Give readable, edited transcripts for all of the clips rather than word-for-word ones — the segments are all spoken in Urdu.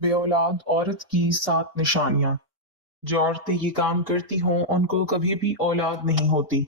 بے اولاد عورت کی 7 نشانیاں۔ جو عورتیں یہ کام کرتی ہوں ان کو کبھی بھی اولاد نہیں ہوتی۔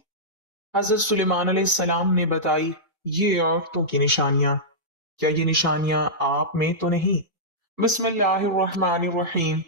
حضرت سلیمان علیہ السلام نے بتائی یہ عورتوں کی نشانیاں۔ کیا یہ نشانیاں آپ میں تو نہیں؟ بسم اللہ الرحمن الرحیم۔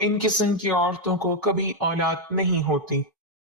ان قسم کی عورتوں کو کبھی اولاد نہیں ہوتی۔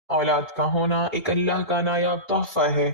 اولاد کا ہونا ایک اللہ کا نایاب تحفہ ہے۔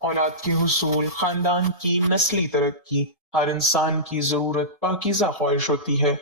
اولاد کے حصول خاندان کی نسلی ترقی، ہر انسان کی ضرورت پاکیزہ خواہش ہوتی ہے۔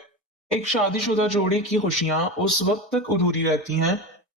ایک شادی شدہ جوڑے کی خوشیاں اس وقت تک ادھوری رہتی ہیں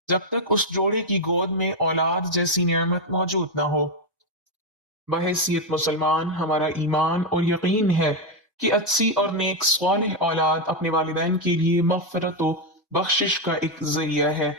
جب تک اس جوڑے کی گود میں اولاد جیسی نعمت موجود نہ ہو۔ بحیثیت مسلمان ہمارا ایمان اور یقین ہے کہ اچھی اور نیک صالح اولاد اپنے والدین کے لیے مغفرت و بخشش کا ایک ذریعہ ہے۔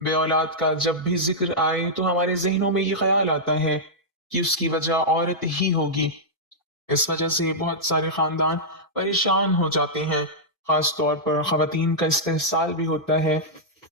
بے اولاد کا جب بھی ذکر آئے تو ہمارے ذہنوں میں یہ خیال آتا ہے کہ اس کی وجہ عورت ہی ہوگی۔ اس وجہ سے بہت سارے خاندان پریشان ہو جاتے ہیں، خاص طور پر خواتین کا استحصال بھی ہوتا ہے،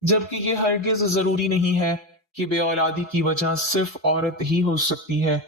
جبکہ یہ ہرگز ضروری نہیں ہے کہ بے اولادی کی وجہ صرف عورت ہی ہو سکتی ہے۔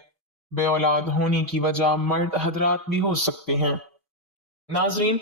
بے اولاد ہونے کی وجہ مرد حضرات بھی ہو سکتے ہیں۔ ناظرین،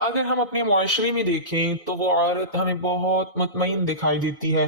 اگر ہم اپنے معاشرے میں دیکھیں تو وہ عورت ہمیں بہت مطمئن دکھائی دیتی ہے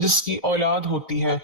جس کی اولاد ہوتی ہے،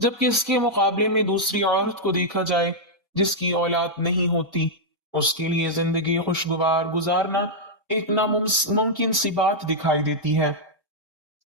جبکہ اس کے مقابلے میں دوسری عورت کو دیکھا جائے جس کی اولاد نہیں ہوتی، اس کے لیے زندگی خوشگوار گزارنا ایک ناممکن سی بات دکھائی دیتی ہے۔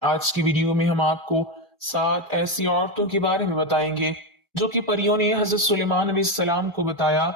آج کی ویڈیو میں ہم آپ کو 7 ایسی عورتوں کے بارے میں بتائیں گے جو کہ پریوں نے حضرت سلیمان علیہ السلام کو بتایا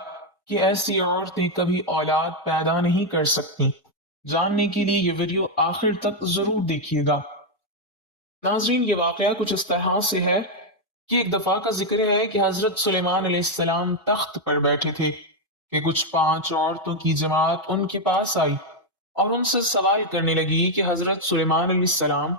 کہ ایسی عورتیں کبھی اولاد پیدا نہیں کر سکتی۔ جاننے کے لیے یہ ویڈیو آخر تک ضرور دیکھیے گا۔ ناظرین، یہ واقعہ کچھ اس طرح سے ہے کہ ایک دفعہ کا ذکر ہے کہ حضرت سلیمان علیہ السلام تخت پر بیٹھے تھے کہ کچھ 5 عورتوں کی جماعت ان کے پاس آئی اور ان سے سوال کرنے لگی کہ حضرت سلیمان علیہ السلام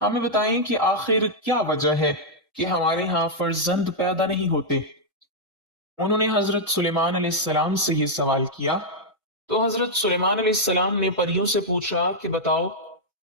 ہمیں بتائیں کہ آخر کیا وجہ ہے کہ ہمارے ہاں فرزند پیدا نہیں ہوتے۔ انہوں نے حضرت سلیمان علیہ السلام سے یہ سوال کیا تو حضرت سلیمان علیہ السلام نے پریوں سے پوچھا کہ بتاؤ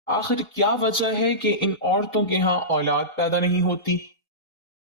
آخر کیا وجہ ہے کہ ان عورتوں کے ہاں اولاد پیدا نہیں ہوتی؟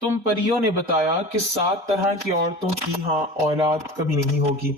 تم پریوں نے بتایا کہ 7 طرح کی عورتوں کی ہاں اولاد کبھی نہیں ہوگی،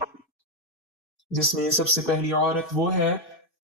جس میں سب سے پہلی عورت وہ ہے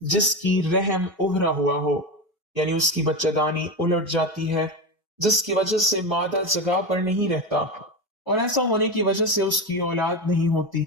جس کی رحم ابھرا ہوا ہو، یعنی اس کی بچہ دانی الٹ جاتی ہے، جس کی وجہ سے مادہ جگہ پر نہیں رہتا اور ایسا ہونے کی وجہ سے اس کی اولاد نہیں ہوتی۔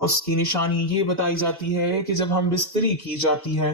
اس کی نشانی یہ بتائی جاتی ہے کہ جب ہم بستری کی جاتی ہے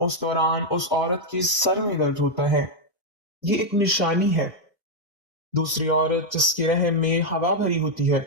اس دوران اس عورت کے سر میں درد ہوتا ہے، یہ ایک نشانی ہے۔ دوسری عورت جس کے رحم میں ہوا بھری ہوتی ہے،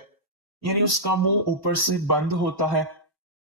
یعنی اس کا منہ اوپر سے بند ہوتا ہے،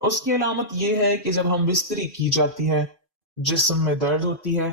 اس کی علامت یہ ہے کہ جب ہم بستری کی جاتی ہے جسم میں درد ہوتی ہے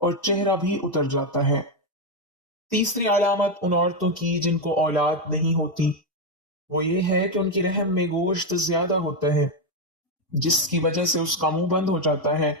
اور چہرہ بھی اتر جاتا ہے۔ تیسری علامت ان عورتوں کی جن کو اولاد نہیں ہوتی وہ یہ ہے کہ ان کی رحم میں گوشت زیادہ ہوتا ہے جس کی وجہ سے اس کا منہ بند ہو جاتا ہے۔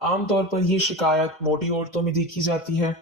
عام طور پر یہ شکایت موٹی عورتوں میں دیکھی جاتی ہے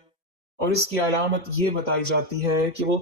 اور اس کی علامت یہ بتائی جاتی ہے کہ وہ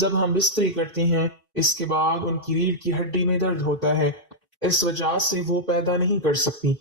جب ہم بستری کرتے ہیں اس کے بعد ان کی ریڑھ کی ہڈی میں درد ہوتا ہے، اس وجہ سے وہ پیدا نہیں کر سکتی۔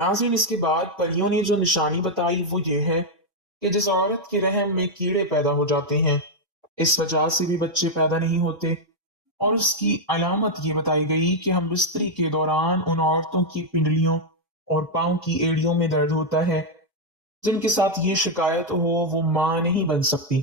ناظرین، اس کے بعد پریوں نے جو نشانی بتائی وہ یہ ہے کہ جس عورت کے رحم میں کیڑے پیدا ہو جاتے ہیں اس وجہ سے بھی بچے پیدا نہیں ہوتے، اور اس کی علامت یہ بتائی گئی کہ ہم بستری کے دوران ان عورتوں کی پنڈلیوں اور پاؤں کی ایڑیوں میں درد ہوتا ہے، جن کے ساتھ یہ شکایت ہو وہ ماں نہیں بن سکتی۔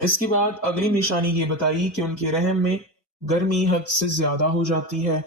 اس کے بعد اگلی نشانی یہ بتائی کہ ان کے رحم میں گرمی حد سے زیادہ ہو جاتی ہے،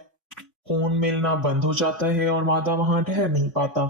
خون ملنا بند ہو جاتا ہے اور مادہ وہاں ٹھہر نہیں پاتا۔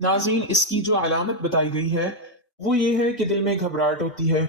ناظرین، اس کی جو علامت بتائی گئی ہے وہ یہ ہے کہ دل میں گھبراہٹ ہوتی ہے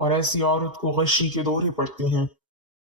اور ایسی عورت کو غشی کے دورے پڑتے ہیں۔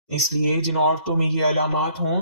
اس لیے جن عورتوں میں یہ علامات ہوں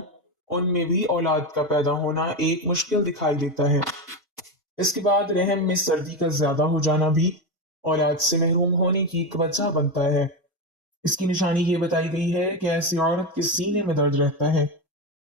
ان میں بھی اولاد کا پیدا ہونا ایک مشکل دکھائی دیتا ہے۔ اس کے بعد رحم میں سردی کا زیادہ ہو جانا بھی اولاد سے محروم ہونے کی ایک وجہ بنتا ہے۔ اس کی نشانی یہ بتائی گئی ہے کہ ایسی عورت کے سینے میں درد رہتا ہے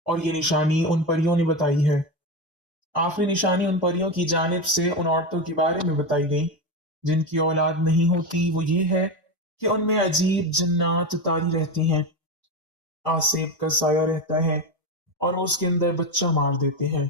اور یہ نشانی ان پریوں نے بتائی ہے۔ آخری نشانی ان پریوں کی جانب سے ان عورتوں کے بارے میں بتائی گئی جن کی اولاد نہیں ہوتی، وہ یہ ہے کہ ان میں عجیب جنات تاری رہتے ہیں، آسیب کا سایہ رہتا ہے اور وہ اس کے اندر بچہ مار دیتے ہیں۔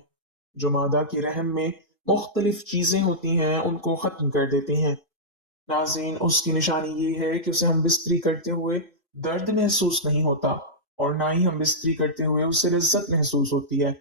جو مادہ کے رحم میں مختلف چیزیں ہوتی ہیں ان کو ختم کر دیتے ہیں۔ ناظرین، اس کی نشانی یہ ہے کہ اسے ہم بستری کرتے ہوئے درد محسوس نہیں ہوتا اور نہ ہی ہم بستری کرتے ہوئے اسے لذت محسوس ہوتی ہے۔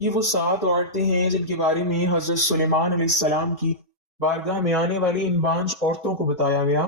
یہ وہ 7 عورتیں ہیں جن کے بارے میں حضرت سلیمان علیہ السلام کی بارگاہ میں آنے والی ان 5 عورتوں کو بتایا گیا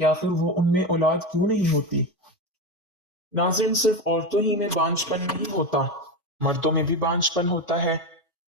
کہ آخر وہ ان میں اولاد کیوں نہیں ہوتی۔ ناظرین، صرف عورتوں ہی میں بانجھ پن نہیں ہوتا، مردوں میں بھی بانجھ پن ہوتا ہے۔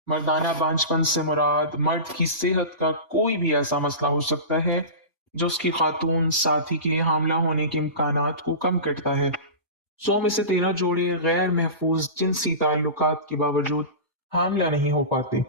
مردانہ بانجھ پن سے مراد مرد کی صحت کا کوئی بھی ایسا مسئلہ ہو سکتا ہے جو اس کی خاتون ساتھی کے حاملہ ہونے کے امکانات کو کم کرتا ہے۔ 100 میں سے 13 جوڑے غیر محفوظ جنسی تعلقات کے باوجود حاملہ نہیں ہو پاتے۔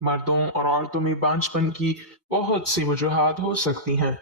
مردوں اور عورتوں میں بانجھ پن کی بہت سی وجوہات ہو سکتی ہیں۔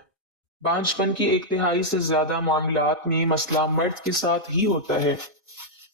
بانجھ پن کی 1/3 سے زیادہ معاملات میں مسئلہ مرد کے ساتھ ہی ہوتا ہے۔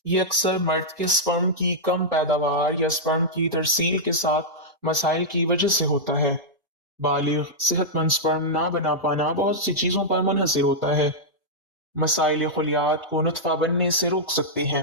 یہ اکثر مرد کے سپرم کی کم پیداوار یا سپرم کی ترسیل کے ساتھ مسائل کی وجہ سے ہوتا ہے۔ بالغ صحت مند سپرم نہ بنا پانا بہت سی چیزوں پر منحصر ہوتا ہے۔ مسائل خلیات کو نطفہ بننے سے روک سکتے ہیں۔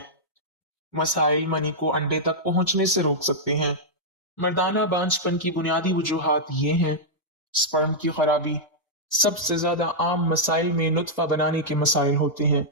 مسائل منی کو انڈے تک پہنچنے سے روک سکتے ہیں۔ مردانہ بانجھ پن کی بنیادی وجوہات یہ ہیں: سپرم کی خرابی۔ سب سے زیادہ عام مسائل میں نطفہ بنانے کے مسائل ہوتے ہیں،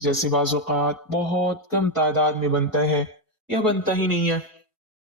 جیسے بعض اوقات بہت کم تعداد میں بنتا ہے یا بنتا ہی نہیں ہے۔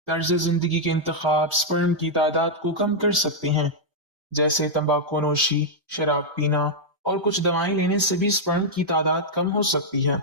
طرز زندگی کے انتخاب سپرم کی تعداد کو کم کر سکتے ہیں، جیسے تمباکو نوشی، شراب پینا اور کچھ دوائیں لینے سے بھی سپرم کی تعداد کم ہو سکتی ہے۔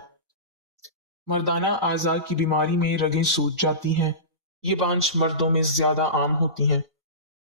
مردانہ اعضاء کی بیماری میں رگیں سوج جاتی ہیں۔ یہ بانجھ مردوں میں زیادہ عام ہوتی ہیں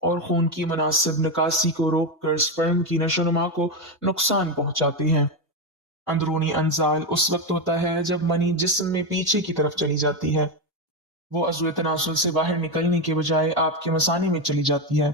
اور خون کی مناسب نکاسی کو روک کر سپرم کی نشو و نما کو نقصان پہنچاتی ہیں۔ اندرونی انزال اس وقت ہوتا ہے جب منی جسم میں پیچھے کی طرف چلی جاتی ہے۔ وہ عضو تناسل سے باہر نکلنے کے بجائے آپ کے مثانے میں چلی جاتی ہے۔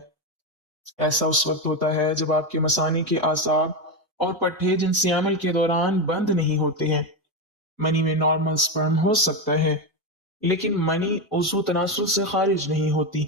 ایسا اس وقت ہوتا ہے جب آپ کے مثانے کے اعصاب اور پٹھے جنسی عمل کے دوران بند نہیں ہوتے ہیں۔ منی میں نارمل سپرم ہو سکتا ہے، لیکن منی عضو تناسل سے خارج نہیں ہوتی،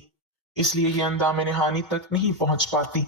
اس لیے یہ اندام نہانی تک نہیں پہنچ پاتی۔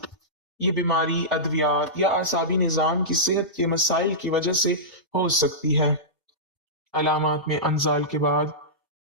یہ بیماری ادویات یا اعصابی نظام کی صحت کے مسائل کی وجہ سے ہو سکتی ہے۔ علامات میں انزال کے بعد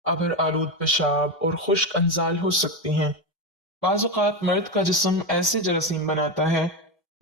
ابر آلود پیشاب اور خشک انزال ہو سکتے ہیں۔ بعض اوقات مرد کا جسم ایسے جراثیم بناتا ہے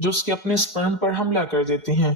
جو اس کے اپنے سپرم پر حملہ کر دیتے ہیں۔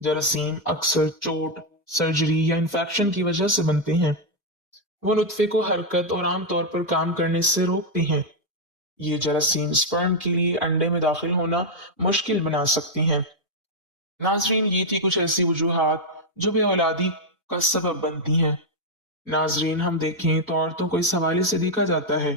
جراثیم اکثر چوٹ، سرجری یا انفیکشن کی وجہ سے بنتے ہیں۔ وہ نطفے کو حرکت اور عام طور پر کام کرنے سے روکتے ہیں۔ یہ جراثیم سپرم کے لیے انڈے میں داخل ہونا مشکل بنا سکتی ہیں۔ ناظرین، یہ تھی کچھ ایسی وجوہات جو بے اولادی کا سبب بنتی ہیں۔ ناظرین، ہم دیکھیں تو عورتوں کو اس حوالے سے دیکھا جاتا ہے،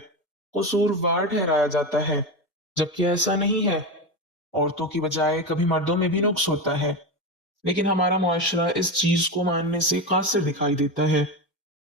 قصوروار ٹھہرایا جاتا ہے، جبکہ ایسا نہیں ہے۔ عورتوں کی بجائے کبھی مردوں میں بھی نقص ہوتا ہے، لیکن ہمارا معاشرہ اس چیز کو ماننے سے قاصر دکھائی دیتا ہے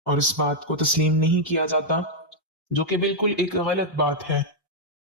اور اس بات کو تسلیم نہیں کیا جاتا، جو کہ بالکل ایک غلط بات ہے۔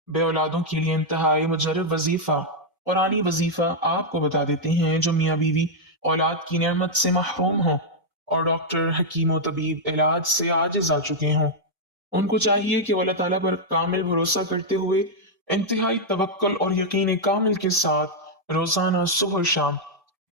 بے اولادوں کے لیے انتہائی مجرب وظیفہ، قرآنی وظیفہ آپ کو بتا دیتے ہیں جو میاں بیوی اولاد کی نعمت سے محروم ہوں اور ڈاکٹر، حکیم و طبیب علاج سے عاجز آ چکے ہوں۔ ان کو چاہیے کہ وہ اللہ تعالیٰ پر کامل بھروسہ کرتے ہوئے انتہائی توکل اور یقین کامل کے ساتھ روزانہ صبح و شام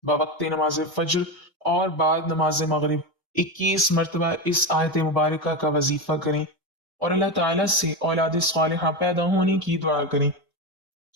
بوقت نماز فجر اور بعد نماز مغرب 21 مرتبہ اس آیت مبارکہ کا وظیفہ کریں اور اللہ تعالیٰ سے اولاد صالحہ پیدا ہونے کی دعا کریں۔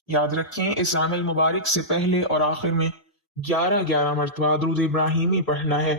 یاد رکھیں، اس عمل مبارک سے پہلے اور آخر میں 11 مرتبہ درود ابراہیمی پڑھنا ہے۔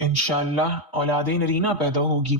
انشاءاللہ اولاد نرینہ پیدا ہوگی۔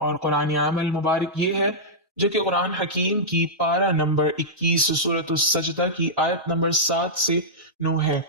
اور قرآن عمل مبارک یہ ہے جو کہ قرآن حکیم کی پارہ نمبر 21 سورۃ السجدہ کی آیت نمبر 7 سے 9 ہے،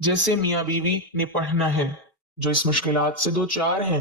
جیسے میاں بیوی نے پڑھنا ہے جو اس مشکلات سے دوچار ہیں۔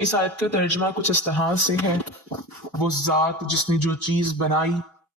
اس آیت کا ترجمہ کچھ اس طرح سے ہے: وہ ذات جس نے جو چیز بنائی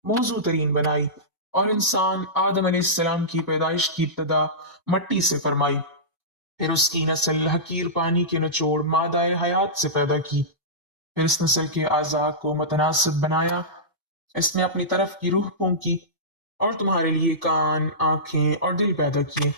موضوع ترین بنائی، اور انسان آدم علیہ السلام کی پیدائش کی ابتدا مٹی سے فرمائی، پھر اس کی نسل حقیر پانی کے نچوڑ مادہ حیات سے پیدا کی، پھر اس نسل کے اعضاء کو متناسب بنایا، اس میں اپنی طرف کی روح پھونکی اور تمہارے لیے کان، آنکھیں اور دل پیدا کیے۔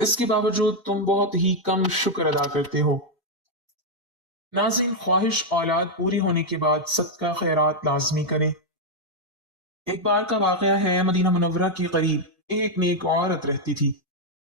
اس کے باوجود تم بہت ہی کم شکر ادا کرتے ہو۔ ناظرین، خواہش اولاد پوری ہونے کے بعد صدقہ خیرات لازمی کریں۔ ایک بار کا واقعہ ہے، مدینہ منورہ کے قریب ایک نیک عورت رہتی تھی۔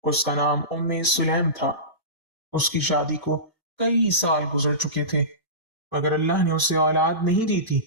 اس کا نام ام سلیم تھا۔ اس کی شادی کو کئی سال گزر چکے تھے، مگر اللہ نے اسے اولاد نہیں دی تھی۔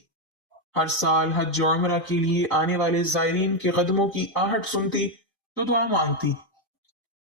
ہر سال حج و عمرہ کے لیے آنے والے زائرین کے قدموں کی آہٹ سنتی تو دعا مانگتی: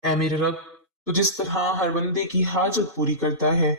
اے میرے رب، تو جس طرح ہر بندے کی حاجت پوری کرتا ہے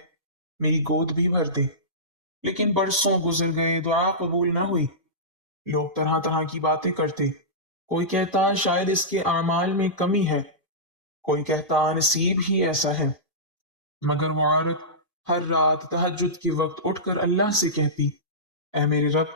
میری گود بھی بھر دے۔ لیکن برسوں گزر گئے، دعا قبول نہ ہوئی۔ لوگ طرح طرح کی باتیں کرتے، کوئی کہتا شاید اس کے اعمال میں کمی ہے، کوئی کہتا نصیب ہی ایسا ہے۔ مگر وہ عورت ہر رات تہجد کے وقت اٹھ کر اللہ سے کہتی، اے میرے رب،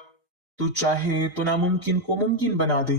تو چاہے تو ناممکن کو ممکن بنا دے،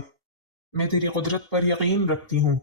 میں تیری قدرت پر یقین رکھتی ہوں۔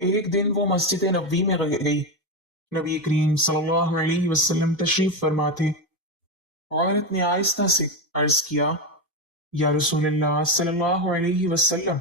ایک دن وہ مسجد نبوی میں گئی، نبی کریم صلی اللہ علیہ وسلم تشریف فرما تھے۔ عورت نے آہستہ سے عرض کیا، یا رسول اللہ صلی اللہ علیہ وسلم،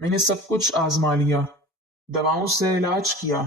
میں نے سب کچھ آزما لیا، دواؤں سے علاج کیا،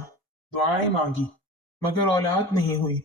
دعائیں مانگی، مگر اولاد نہیں ہوئی،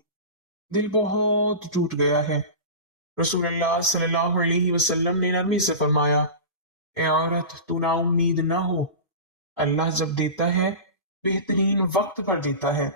دل بہت ٹوٹ گیا ہے۔ رسول اللہ صلی اللہ علیہ وسلم نے نرمی سے فرمایا، اے عورت، تو نا امید نہ ہو، اللہ جب دیتا ہے بہترین وقت پر دیتا ہے۔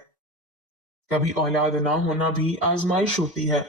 کبھی اولاد نہ ہونا بھی آزمائش ہوتی ہے،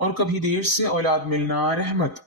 اور کبھی دیر سے اولاد ملنا رحمت۔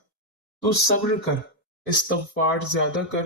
تو صبر کر، استغفار زیادہ کر،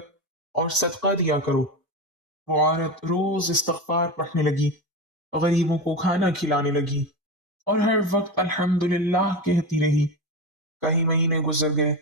اور صدقہ دیا کرو۔ وہ عورت روز استغفار پڑھنے لگی، غریبوں کو کھانا کھلانے لگی، اور ہر وقت الحمدللہ کہتی رہی۔ کئی مہینے گزر گئے۔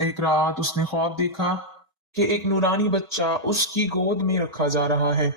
ایک رات اس نے خواب دیکھا کہ ایک نورانی بچہ اس کی گود میں رکھا جا رہا ہے۔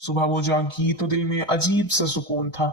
صبح وہ جاگی تو دل میں عجیب سا سکون تھا۔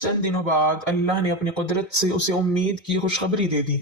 چند دنوں بعد اللہ نے اپنی قدرت سے اسے امید کی خوشخبری دے دی۔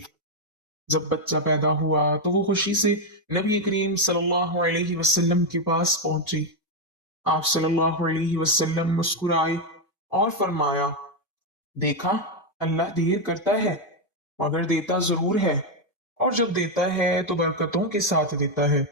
جب بچہ پیدا ہوا تو وہ خوشی سے نبی کریم صلی اللہ علیہ وسلم کے پاس پہنچی۔ آپ صلی اللہ علیہ وسلم مسکرائے اور فرمایا، دیکھا، اللہ دیر کرتا ہے مگر دیتا ضرور ہے، اور جب دیتا ہے تو برکتوں کے ساتھ دیتا ہے۔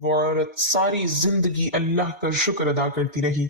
وہ عورت ساری زندگی اللہ کا شکر ادا کرتی رہی۔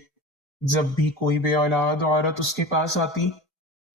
جب بھی کوئی بے اولاد عورت اس کے پاس آتی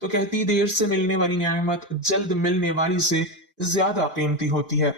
تو کہتی، دیر سے ملنے والی نعمت جلد ملنے والی سے زیادہ قیمتی ہوتی ہے۔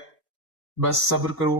بس صبر کرو،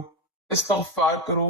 استغفار کرو،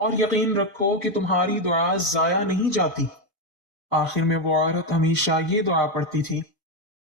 اور یقین رکھو کہ تمہاری دعا ضائع نہیں جاتی۔ آخر میں وہ عورت ہمیشہ یہ دعا پڑھتی تھی،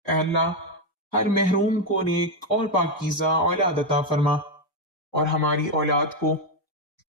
اے اللہ، ہر محروم کو نیک اور پاکیزہ اولاد عطا فرما، اور ہماری اولاد کو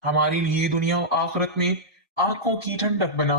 ہمارے لیے دنیا و آخرت میں آنکھوں کی ٹھنڈک بنا۔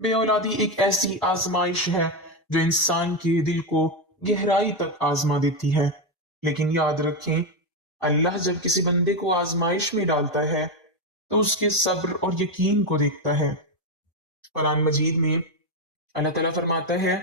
بے اولادی ایک ایسی آزمائش ہے جو انسان کے دل کو گہرائی تک آزما دیتی ہے، لیکن یاد رکھیں، اللہ جب کسی بندے کو آزمائش میں ڈالتا ہے تو اس کے صبر اور یقین کو دیکھتا ہے۔ قرآن مجید میں اللہ تعالیٰ فرماتا ہے،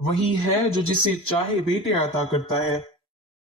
وہی ہے جو جسے چاہے بیٹے عطا کرتا ہے،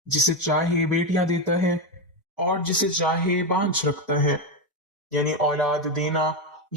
جسے چاہے بیٹیاں دیتا ہے، اور جسے چاہے بانجھ رکھتا ہے۔ یعنی اولاد دینا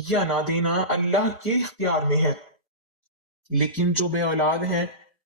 یا نہ دینا اللہ کے اختیار میں ہے، لیکن جو بے اولاد ہیں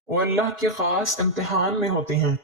وہ اللہ کے خاص امتحان میں ہوتے ہیں۔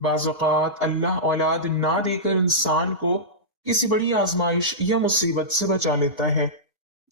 بعض اوقات اللہ اولاد نہ دے کر انسان کو کسی بڑی آزمائش یا مصیبت سے بچا لیتا ہے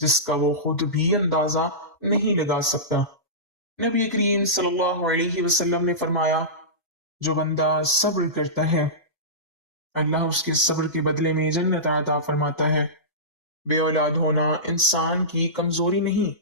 جس کا وہ خود بھی اندازہ نہیں لگا سکتا۔ نبی کریم صلی اللہ علیہ وسلم نے فرمایا، جو بندہ صبر کرتا ہے اللہ اس کے صبر کے بدلے میں جنت عطا فرماتا ہے۔ بے اولاد ہونا انسان کی کمزوری نہیں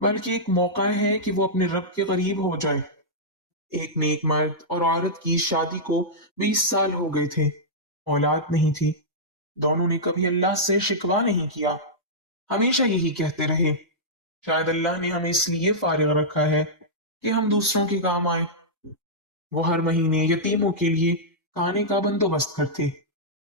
بلکہ ایک موقع ہے کہ وہ اپنے رب کے قریب ہو جائے۔ ایک نیک مرد اور عورت کی شادی کو 20 سال ہو گئے تھے، اولاد نہیں تھی۔ دونوں نے کبھی اللہ سے شکوہ نہیں کیا، ہمیشہ یہی کہتے رہے، شاید اللہ نے ہمیں اس لیے فارغ رکھا ہے کہ ہم دوسروں کے کام آئیں۔ وہ ہر مہینے یتیموں کے لیے کھانے کا بندوبست کرتے،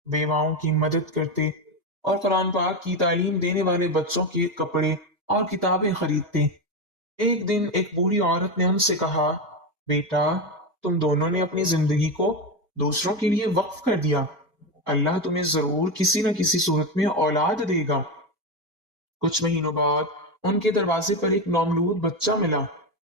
بیواؤں کی مدد کرتے، اور قرآن پاک کی تعلیم دینے والے بچوں کے کپڑے اور کتابیں خریدتے۔ ایک دن ایک بوڑھی عورت نے ان سے کہا، بیٹا، تم دونوں نے اپنی زندگی کو دوسروں کے لیے وقف کر دیا، اللہ تمہیں ضرور کسی نہ کسی صورت میں اولاد دے گا۔ کچھ مہینوں بعد ان کے دروازے پر ایک نومولود بچہ ملا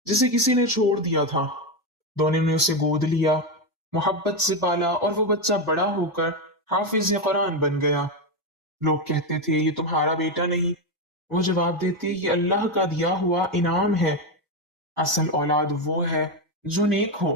جسے کسی نے چھوڑ دیا تھا۔ دونوں نے اسے گود لیا، محبت سے پالا، اور وہ بچہ بڑا ہو کر حافظ قرآن بن گیا۔ لوگ کہتے تھے، یہ تمہارا بیٹا نہیں۔ وہ جواب دیتے، یہ اللہ کا دیا ہوا انعام ہے۔ اصل اولاد وہ ہے جو نیک ہو،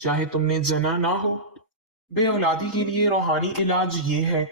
چاہے تم نے جنا نہ ہو۔ بے اولادی کے لیے روحانی علاج یہ ہے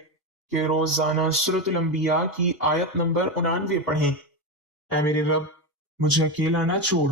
کہ روزانہ سورۃ الانبیاء کی آیت نمبر 99 پڑھیں، اے میرے رب، مجھے اکیلا نہ چھوڑ،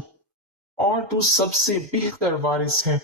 اور تو سب سے بہتر وارث ہے۔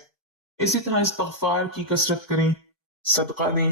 اسی طرح استغفار کی کثرت کریں، صدقہ دیں،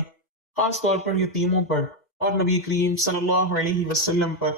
خاص طور پر یتیموں پر، اور نبی کریم صلی اللہ علیہ وسلم پر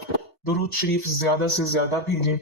درود شریف زیادہ سے زیادہ بھیجیں۔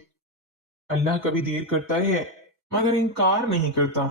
اللہ کبھی دیر کرتا ہے مگر انکار نہیں کرتا،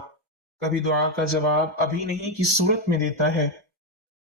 کبھی دعا کا جواب ابھی نہیں کی صورت میں دیتا ہے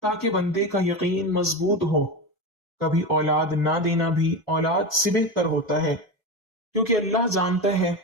تاکہ بندے کا یقین مضبوط ہو۔ کبھی اولاد نہ دینا بھی اولاد سے بہتر ہوتا ہے، کیونکہ اللہ جانتا ہے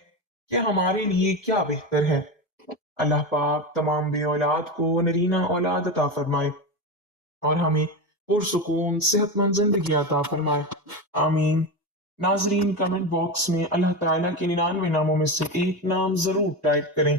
کہ ہمارے لیے کیا بہتر ہے۔ اللہ پاک تمام بے اولاد کو نرینہ اولاد عطا فرمائے اور ہمیں پرسکون صحت مند زندگی عطا فرمائے، آمین۔ ناظرین، کمنٹ باکس میں اللہ تعالیٰ کے 99 ناموں میں سے ایک نام ضرور ٹائپ کریں۔